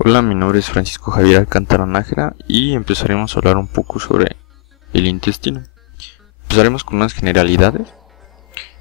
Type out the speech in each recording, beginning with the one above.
Hola, mi nombre es Francisco Javier Alcántara Nájera y empezaremos a hablar un poco sobre el intestino. Empezaremos con unas generalidades.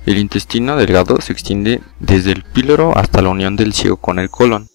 El intestino delgado se extiende desde el píloro hasta la unión del ciego con el colon.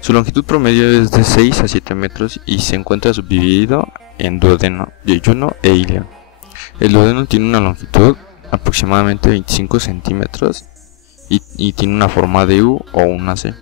Su longitud promedio es de 6 a 7 metros y se encuentra subdividido en duodeno, yeyuno e ileo. El duodeno tiene una longitud aproximadamente 25 centímetros y tiene una forma de U o una C.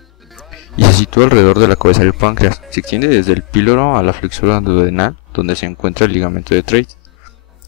Y se sitúa alrededor de la cabeza del páncreas. Se extiende desde el píloro a la flexura duodenal, donde se encuentra el ligamento de Treitz,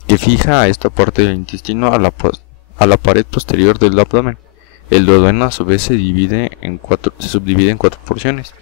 que fija a esta parte del intestino a la pared posterior del abdomen. El duodeno a su vez se subdivide en cuatro porciones.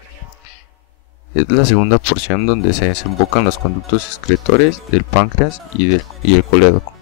Es la segunda porción donde se desembocan los conductos excretores del páncreas y el colédoco.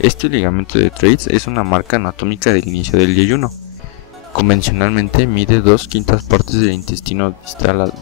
Este ligamento de Treitz es una marca anatómica del inicio del yeyuno. Convencionalmente mide 2/5 partes del intestino distal al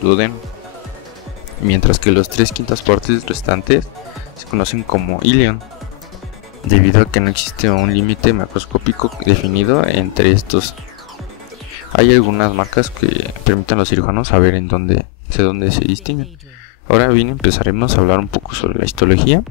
duodeno, mientras que los 3/5 partes restantes se conocen como ileón, debido a que no existe un límite macroscópico definido entre estos. Hay algunas marcas que permiten a los cirujanos saber dónde se distinguen. Ahora bien, empezaremos a hablar un poco sobre la histología.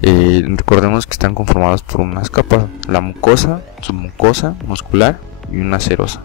Recordemos que están conformadas por unas capas: la mucosa, submucosa, muscular y una serosa.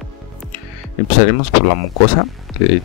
Empezaremos por la mucosa, que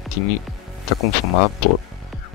está conformada por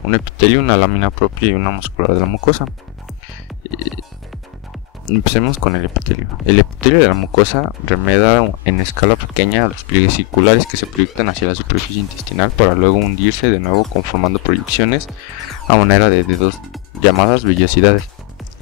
un epitelio, una lámina propia y una muscular de la mucosa. Empecemos con el epitelio. El epitelio de la mucosa remeda en escala pequeña a los pliegues circulares que se proyectan hacia la superficie intestinal para luego hundirse de nuevo conformando proyecciones a manera de dedos llamadas vellosidades.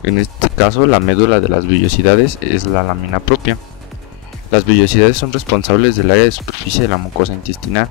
En este caso, la médula de las vellosidades es la lámina propia. Las vellosidades son responsables del área de superficie de la mucosa intestinal.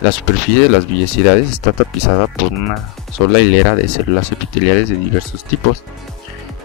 La superficie de las vellosidades está tapizada por una sola hilera de células epiteliales de diversos tipos.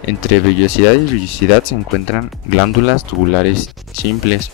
Entre vellosidad y vellosidad se encuentran glándulas tubulares simples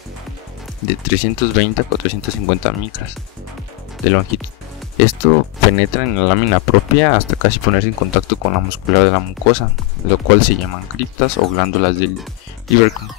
de 320 a 450 micras de longitud. Esto penetra en la lámina propia hasta casi ponerse en contacto con la muscular de la mucosa, lo cual se llaman criptas o glándulas del tubercle.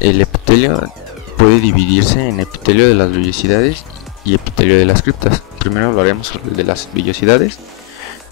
El epitelio puede dividirse en epitelio de las vellosidades y epitelio de las criptas. Primero hablaremos sobre el de las vellosidades.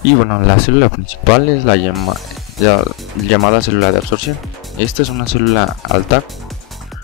Y bueno, la célula principal es la llamada célula de absorción. Esta es una célula alta,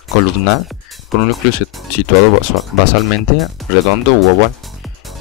columnar, con un núcleo situado basalmente, redondo u oval,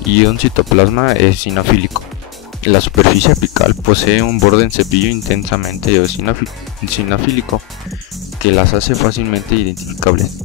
y un citoplasma eosinofílico. La superficie apical posee un borde en cepillo intensamente eosinofílico que las hace fácilmente identificables.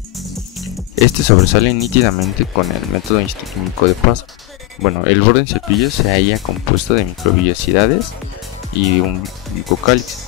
Este sobresale nítidamente con el método histoquímico de paso. Bueno, el borde en cepillo se halla compuesto de microvellosidades y un glucocálix.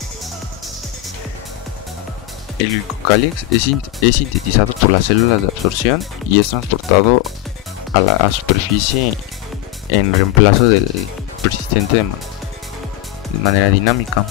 El glucocálix es sintetizado por las células de absorción y es transportado a la superficie en reemplazo del persistente de manera dinámica.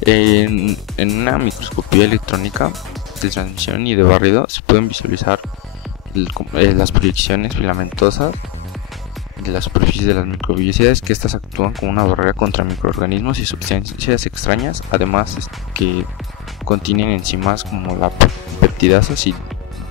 En una microscopía electrónica de transmisión y de barrido se pueden visualizar las proyecciones filamentosas de la superficie de las microvellosidades, que estas actúan como una barrera contra microorganismos y sustancias extrañas, además que contienen enzimas como la peptidasas y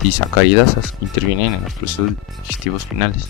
disacaridasas que intervienen en los procesos digestivos finales.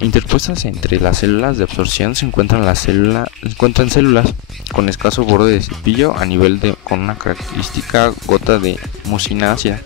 Interpuestas entre las células de absorción se encuentran células con escaso borde de cepillo con una característica gota de mucina ácida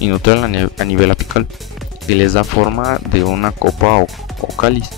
y neutral a nivel apical, que les da forma de una copa o cáliz,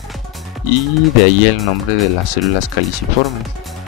y de ahí el nombre de las células caliciformes.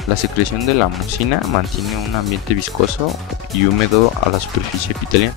La secreción de la mucina mantiene un ambiente viscoso y húmedo a la superficie epitelial.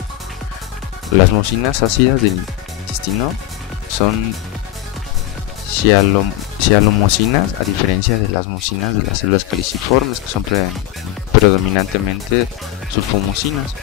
Las mucinas ácidas del intestino son cialomocinas, a diferencia de las mucinas de las células caliciformes, que son predominantemente sulfomucinas.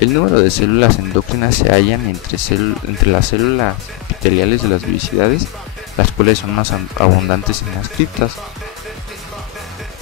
El número de células endócrinas se hallan entre las células epiteliales de las vellosidades, las cuales son más abundantes en las criptas.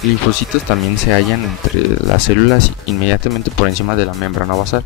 Linfocitos también se hallan entre las células inmediatamente por encima de la membrana basal,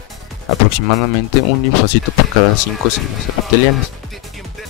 aproximadamente un linfocito por cada 5 células epiteliales.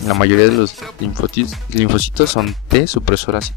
La mayoría de los linfocitos son T supresoras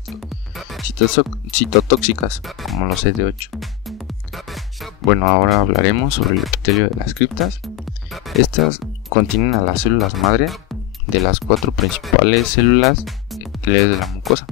citotóxicas, como los CD8. Bueno, ahora hablaremos sobre el epitelio de las criptas. Estas contienen a las células madre de las 4 principales células epiteliales de la mucosa: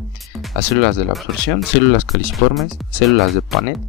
las células de la absorción, células caliciformes, células de Paneth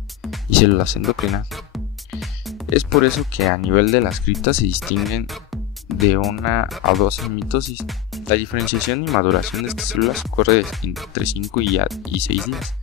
y células endocrinas. Es por eso que a nivel de las criptas se distinguen de una a 2 en mitosis. La diferenciación y maduración de estas células ocurre entre 5 y 6 días,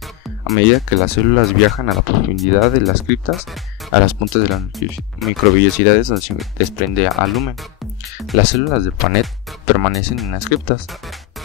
a medida que las células viajan a la profundidad de las criptas, a las puntas de las microvellosidades donde se desprende alumen. Las células de Paneth permanecen en las criptas.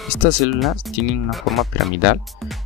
Estas células tienen una forma piramidal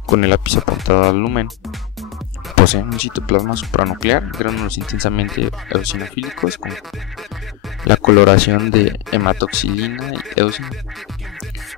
con el ápice apuntado al lumen. Poseen un citoplasma supranuclear, gránulos intensamente eosinofílicos con la coloración de hematoxilina y eosina.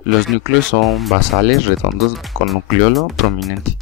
Los núcleos son basales redondos con nucleolo prominente.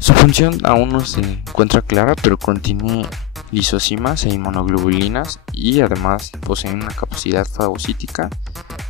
Su función aún no se encuentra clara, pero contiene lisosimas e inmunoglobulinas y además poseen una capacidad fagocítica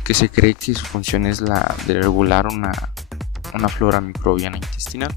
que se cree que su función es la de regular una flora microbiana intestinal.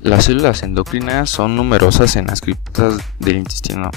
Las células endocrinas son numerosas en las criptas del intestino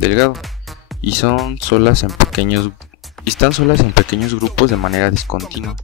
delgado y están solas en pequeños grupos de manera discontinua.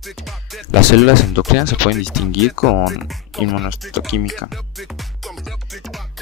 Las células endocrinas se pueden distinguir con inmunohistoquímica.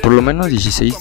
Por lo menos 16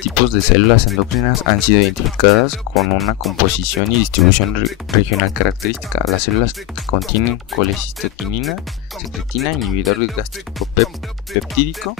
tipos de células endocrinas han sido identificadas con una composición y distribución regional característica. Las células que contienen colecistoquinina, secretina, inhibidor gástrico peptídico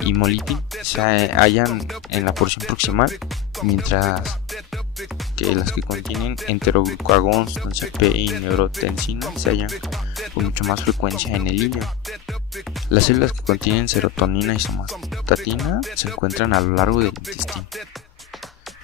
y molipin se hallan en la porción proximal, mientras que las que contienen enteroglucagón, sustancia P y neurotensina se hallan con mucha más frecuencia en el ilio. Las células que contienen serotonina y somatostatina se encuentran a lo largo del intestino.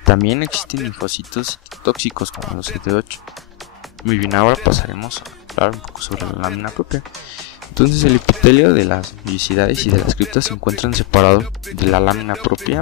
También existen linfocitos tóxicos como los CD8. Muy bien, ahora pasaremos a hablar un poco sobre la lámina propia. Entonces, el epitelio de las vellosidades y de las criptas se encuentran separados de la lámina propia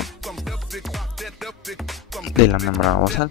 de la membrana basal,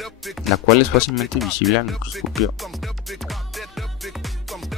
la cual es fácilmente visible al microscopio.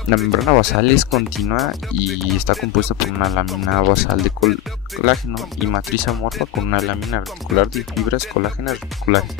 La membrana basal es continua y está compuesta por una lámina basal de colágeno y matriz amorfa con una lámina reticular de fibras colágenas reticulares.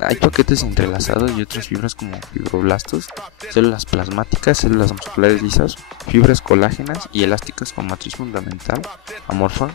Hay paquetes entrelazados y otras fibras como fibroblastos, células plasmáticas, células musculares lisas, fibras colágenas y elásticas con matriz fundamental amorfa,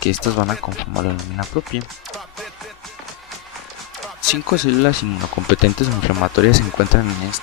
que estas van a conformar la lámina propia. 5 células inmunocompetentes o inflamatorias se encuentran en este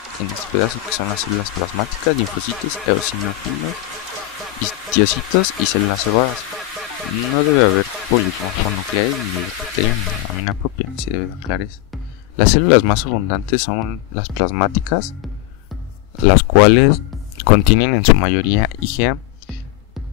pedazo, que son las células plasmáticas, linfocitos, eosinófilos, histiocitos y células cebadas. No debe haber polimorfonucleares ni epitelio en la lámina propia, se debe aclarar eso. Las células más abundantes son las plasmáticas, las cuales contienen en su mayoría IgA.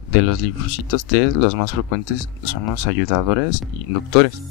De los linfocitos T, los más frecuentes son los ayudadores e inductores,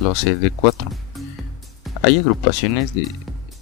los CD4. Hay agrupaciones de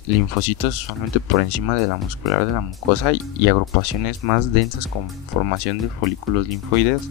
linfocitos usualmente por encima de la muscular de la mucosa y agrupaciones más densas con formación de folículos linfoideos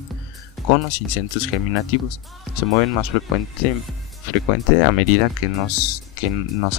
con o sin centros germinativos. Se mueven más frecuente a medida que nos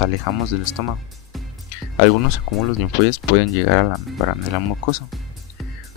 alejamos del estómago. Algunos acúmulos linfoides pueden llegar a la membrana de la mucosa.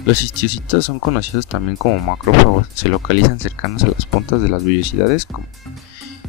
Los histiocitos son conocidos también como macrófagos. Se localizan cercanos a las puntas de las vellosidades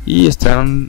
y están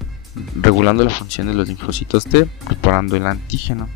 regulando la función de los linfocitos T, preparando el antígeno.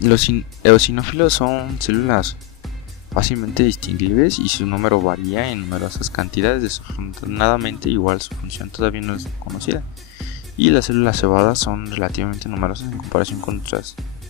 Los eosinófilos son células fácilmente distinguibles y su número varía en numerosas cantidades, desafortunadamente igual su función todavía no es conocida. Y las células cebadas son relativamente numerosas en comparación con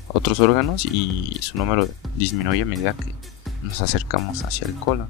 otros órganos y su número disminuye a medida que nos acercamos hacia el colon.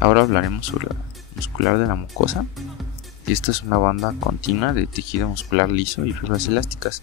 Ahora hablaremos sobre la muscular de la mucosa. Esta es una banda continua de tejido muscular liso y fibras elásticas.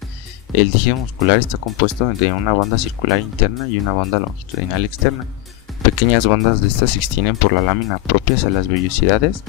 El tejido muscular está compuesto de una banda circular interna y una banda longitudinal externa. Pequeñas bandas de estas se extienden por la lámina propia hacia las vellosidades,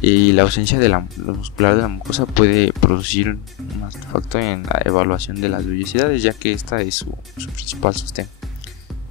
y la ausencia de la muscular de la mucosa puede producir un artefacto en la evaluación de las vellosidades, ya que esta es su principal sostén.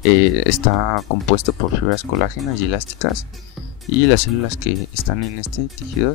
Está compuesto por fibras colágenas y elásticas, y las células que están en este tejido,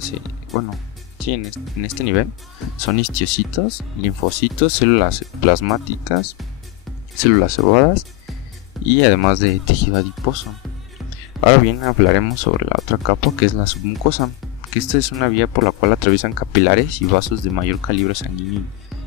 en este nivel, son histiocitos, linfocitos, células plasmáticas, células cebadas y además de tejido adiposo. Ahora bien, hablaremos sobre la otra capa, que es la submucosa, que esta es una vía por la cual atraviesan capilares y vasos de mayor calibre sanguíneo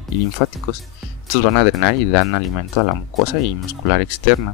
y linfáticos. Estos van a drenar y dan alimento a la mucosa y muscular externa.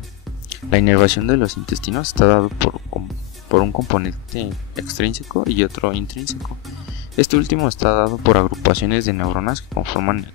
La inervación de los intestinos está dado por un componente extrínseco y otro intrínseco. Este último está dado por agrupaciones de neuronas que conforman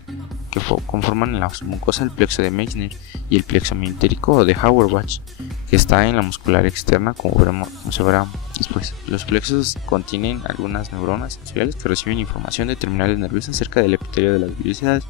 en la submucosa el plexo de Meissner y el plexo mientérico de Auerbach, que está en la muscular externa, como se verá después. Los plexos contienen algunas neuronas sensoriales que reciben información de terminales nerviosas cerca del epitelio de las villosidades,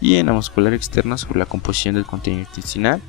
y en la muscular externa sobre la composición del contenido intestinal,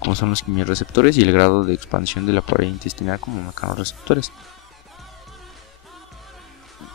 como son los quimiorreceptores, y el grado de expansión de la pared intestinal como mecanorreceptores.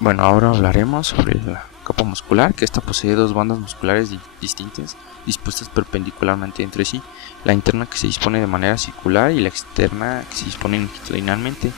Bueno, ahora hablaremos sobre la capa muscular, que esta posee dos bandas musculares distintas dispuestas perpendicularmente entre sí, la interna que se dispone de manera circular y la externa que se dispone longitudinalmente.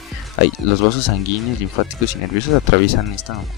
Los vasos sanguíneos, linfáticos y nerviosos atraviesan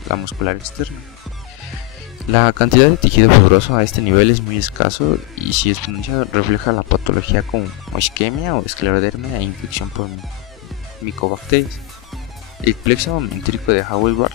la muscular externa. La cantidad de tejido fibroso a este nivel es muy escaso y si es pronunciado refleja la patología como isquemia o esclerodermia e infección por micobacterias. El plexo mentérico de Auerbach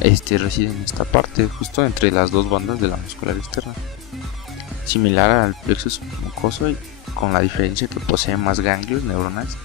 reside en esta parte, justo entre las dos bandas de la muscular externa, similar al plexo submucoso, con la diferencia que posee más ganglios, neuronas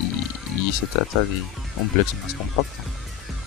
y se trata de un plexo más compacto,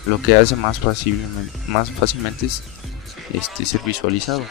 lo que hace más fácilmente ser visualizado.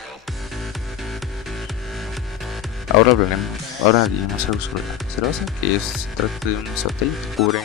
Ahora diremos algo sobre la serosa, que se trata de un satélite que cubre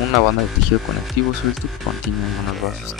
una banda de tejido conectivo suelto que contiene algunos vasos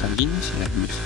sanguíneos y nerviosos.